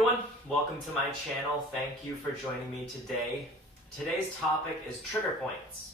everyone, welcome to my channel. Thank you for joining me today. Today's topic is trigger points.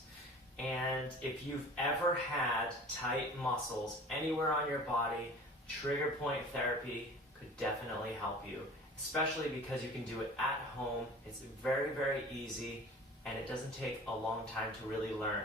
And if you've ever had tight muscles anywhere on your body, trigger point therapy could definitely help you, especially because you can do it at home. It's very, very easy and it doesn't take a long time to really learn.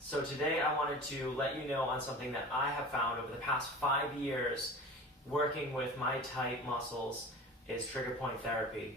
So today I wanted to let you know on something that I have found over the past 5 years working with my tight muscles is trigger point therapy.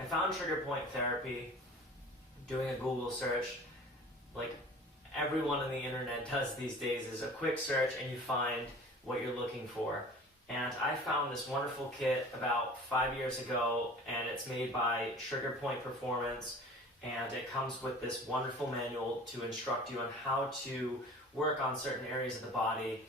I found trigger point therapy doing a Google search, like everyone on the internet does these days, is a quick search and you find what you're looking for. And I found this wonderful kit about 5 years ago, and it's made by Trigger Point Performance, and it comes with this wonderful manual to instruct you on how to work on certain areas of the body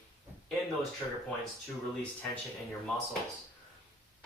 in those trigger points to release tension in your muscles.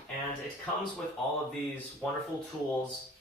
And it comes with all of these wonderful tools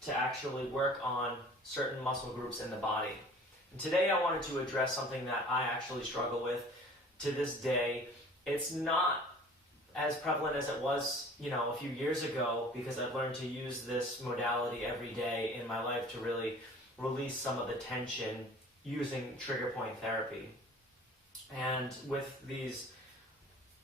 to actually work on certain muscle groups in the body. And today I wanted to address something that I actually struggle with to this day. It's not as prevalent as it was, a few years ago, because I've learned to use this modality every day in my life to really release some of the tension using trigger point therapy. And with these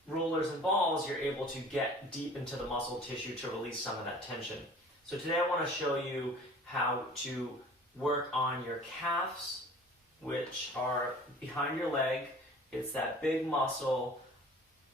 rollers and balls, you're able to get deep into the muscle tissue to release some of that tension. So today I want to show you how to work on your calves, which are behind your leg. It's that big muscle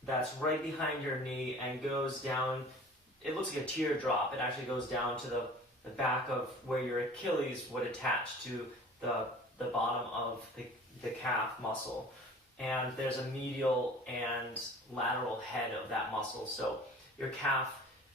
that's right behind your knee and goes down. It looks like a teardrop. It actually goes down to the back of where your Achilles would attach to the bottom of the calf muscle. And there's a medial and lateral head of that muscle. So your calf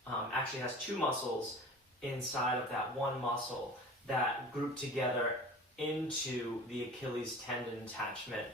actually has two muscles inside of that one muscle that group together into the Achilles tendon attachment.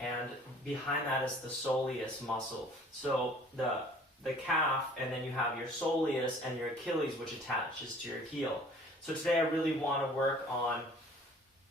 And behind that is the soleus muscle. So the calf, and then you have your soleus and your Achilles, which attaches to your heel. So today I really want to work on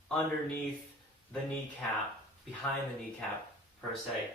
underneath the kneecap, behind the kneecap per se,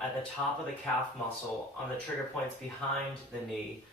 at the top of the calf muscle, on the trigger points behind the knee,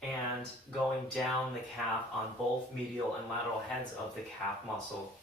and going down the calf on both medial and lateral heads of the calf muscle.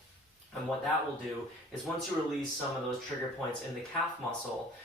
And what that will do is once you release some of those trigger points in the calf muscle,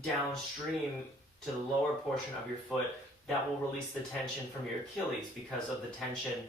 downstream to the lower portion of your foot, that will release the tension from your Achilles. Because of the tension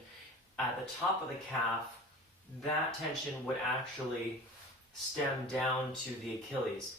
at the top of the calf, that tension would actually stem down to the Achilles.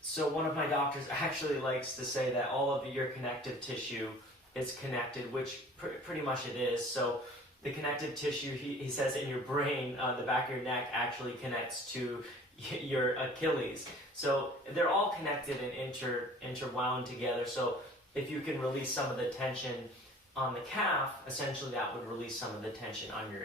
So one of my doctors actually likes to say that all of your connective tissue is connected, which pretty much it is. So the connective tissue, he says, in your brain, the back of your neck, actually connects to your Achilles. So they're all connected and interwound together. So if you can release some of the tension on the calf, essentially that would release some of the tension on your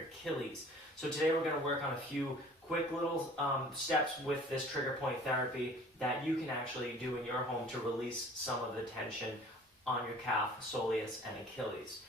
Achilles. So today we're going to work on a few quick little steps with this trigger point therapy that you can actually do in your home to release some of the tension on your calf, soleus, and Achilles.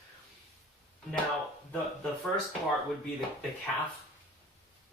Now, the first part would be the calf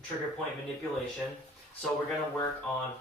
trigger point manipulation. So we're going to work on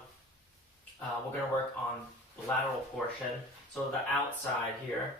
the lateral portion, so the outside here.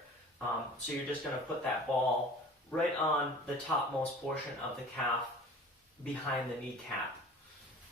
So you're just going to put that ball right on the topmost portion of the calf behind the kneecap.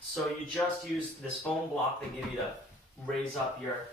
So you just use this foam block they give you to raise up your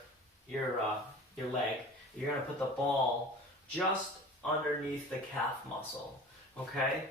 leg. You're going to put the ball just underneath the calf muscle, okay?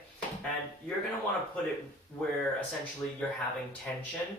And you're going to want to put it where essentially you're having tension.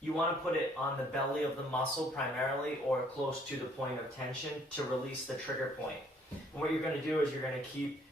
You want to put it on the belly of the muscle primarily, or close to the point of tension, to release the trigger point. And what you're going to do is you're going to keep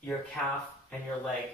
your calf and your leg,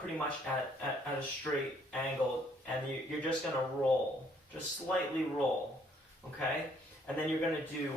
pretty much at a straight angle, and you're just going to roll, just slightly roll, okay? And then you're going to do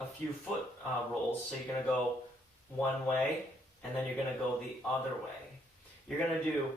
a few foot rolls. So you're going to go one way, and then you're going to go the other way. You're going to do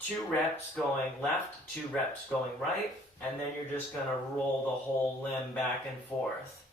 2 reps going left, 2 reps going right, and then you're just going to roll the whole limb back and forth.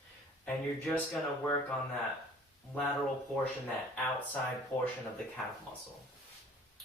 And you're just going to work on that lateral portion, that outside portion of the calf muscle.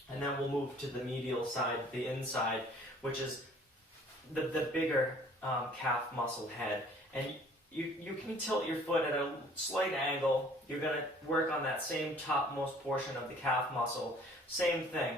And then we'll move to the medial side, the inside, which is the bigger calf muscle head. And you can tilt your foot at a slight angle. You're going to work on that same topmost portion of the calf muscle. Same thing,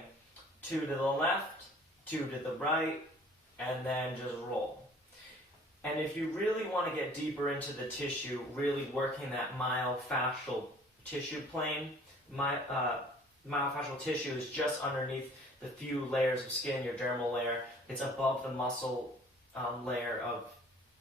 2 to the left, 2 to the right, and then just roll. And if you really want to get deeper into the tissue, really working that myofascial tissue plane, myofascial tissue is just underneath the few layers of skin, your dermal layer. It's above the muscle layer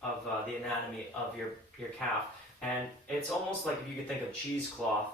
of the anatomy of your calf. And it's almost like if you could think of cheesecloth,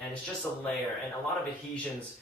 and it's just a layer, and a lot of adhesions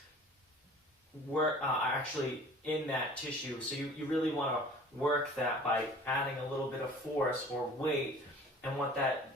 are actually in that tissue. So you really want to work that by adding a little bit of force or weight, and what that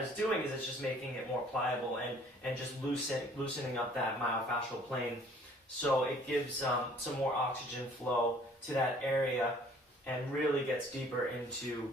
is doing is it's just making it more pliable and just loosening up that myofascial plane, so it gives some more oxygen flow to that area and really gets deeper into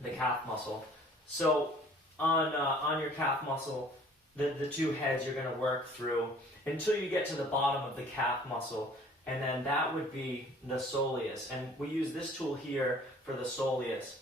the calf muscle. So on your calf muscle, the 2 heads you're going to work through until you get to the bottom of the calf muscle, and then that would be the soleus. And we use this tool here for the soleus.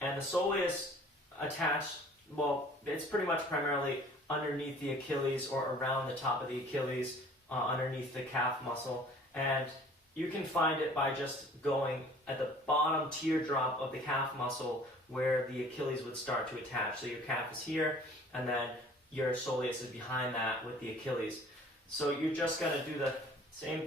And the soleus attached, well, it's pretty much primarily underneath the Achilles or around the top of the Achilles, underneath the calf muscle. And you can find it by just going at the bottom teardrop of the calf muscle where the Achilles would start to attach. So your calf is here, and then your soleus is behind that with the Achilles. So you're just going to do the same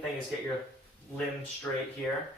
thing as get your limb straight here.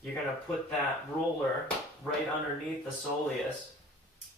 You're going to put that roller right underneath the soleus,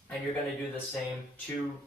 and you're going to do the same 2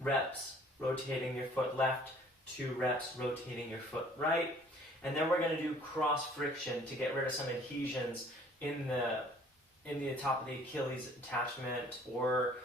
reps rotating your foot left, 2 reps rotating your foot right. And then we're going to do cross friction to get rid of some adhesions in the top of the Achilles attachment or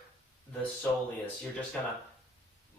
the soleus. You're just going to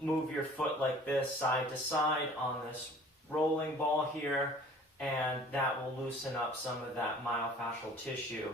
move your foot like this, side to side on this rolling ball here, and that will loosen up some of that myofascial tissue.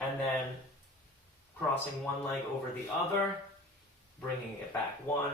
And then crossing one leg over the other, bringing it back 1,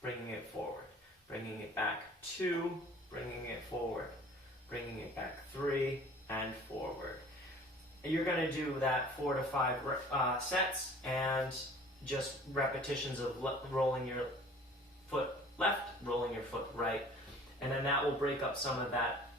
bringing it forward, bringing it back 2, bringing it forward, bringing it back 3, and forward. You're going to do that 4 to 5 sets, and just repetitions of rolling your foot left, rolling your foot right, and then that will break up some of that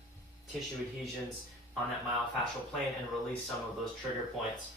tissue adhesions on that myofascial plane and release some of those trigger points.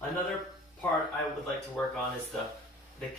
Another part I would like to work on is the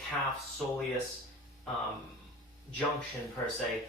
calf soleus junction, per se,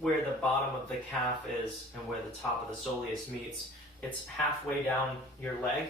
where the bottom of the calf is and where the top of the soleus meets. It's halfway down your leg.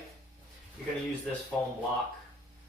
You're going to use this foam block.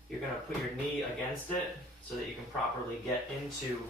You're going to put your knee against it so that you can properly get into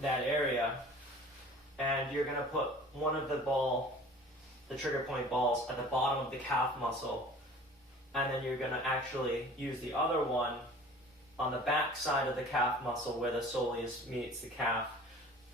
that area. And you're going to put one of the trigger point balls at the bottom of the calf muscle. And then you're going to actually use the other one on the back side of the calf muscle where the soleus meets the calf.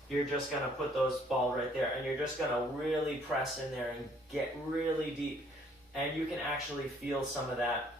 You're just going to put those balls right there, and you're just going to really press in there and get really deep. And you can actually feel some of that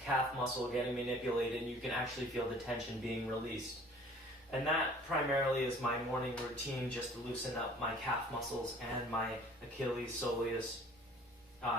calf muscle getting manipulated, and you can actually feel the tension being released. And that primarily is my morning routine, just to loosen up my calf muscles and my Achilles soleus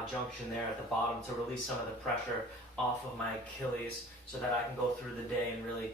junction there at the bottom, to release some of the pressure off of my Achilles so that I can go through the day and really,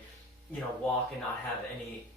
walk and not have any,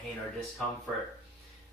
pain or discomfort.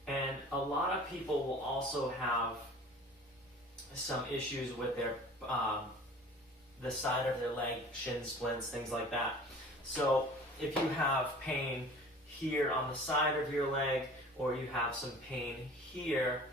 And a lot of people will also have some issues with their the side of their leg, shin splints, things like that. So if you have pain here on the side of your leg, or you have some pain here,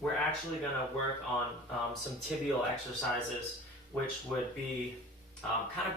we're actually going to work on some tibial exercises, which would be kind of,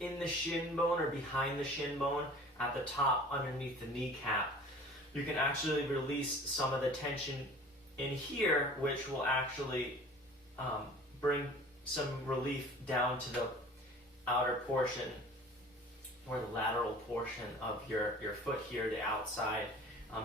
in the shin bone or behind the shin bone at the top underneath the kneecap. You can actually release some of the tension in here, which will actually bring some relief down to the outer portion, or the lateral portion of your foot here, the outside,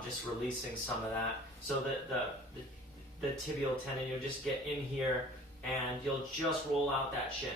just releasing some of that. So that the tibial tendon, you'll just get in here and you'll just roll out that shin.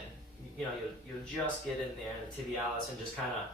You'll just get in there, the tibialis, and just kind of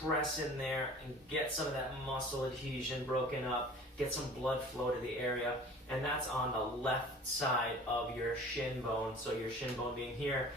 press in there and get some of that muscle adhesion broken up, get some blood flow to the area. And that's on the left side of your shin bone. So your shin bone being here,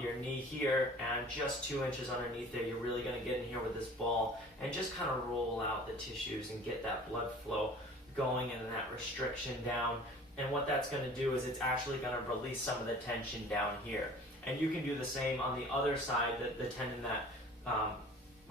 your knee here, and just 2 inches underneath there, you're really going to get in here with this ball and just kind of roll out the tissues and get that blood flow going and that restriction down. And what that's going to do is it's actually going to release some of the tension down here. And you can do the same on the other side, the tendon that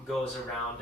goes around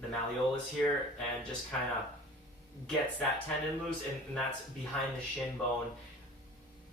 the malleolus here and just kind of gets that tendon loose, and that's behind the shin bone,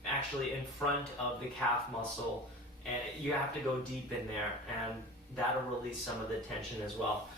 actually in front of the calf muscle, and you have to go deep in there, and that'll release some of the tension as well.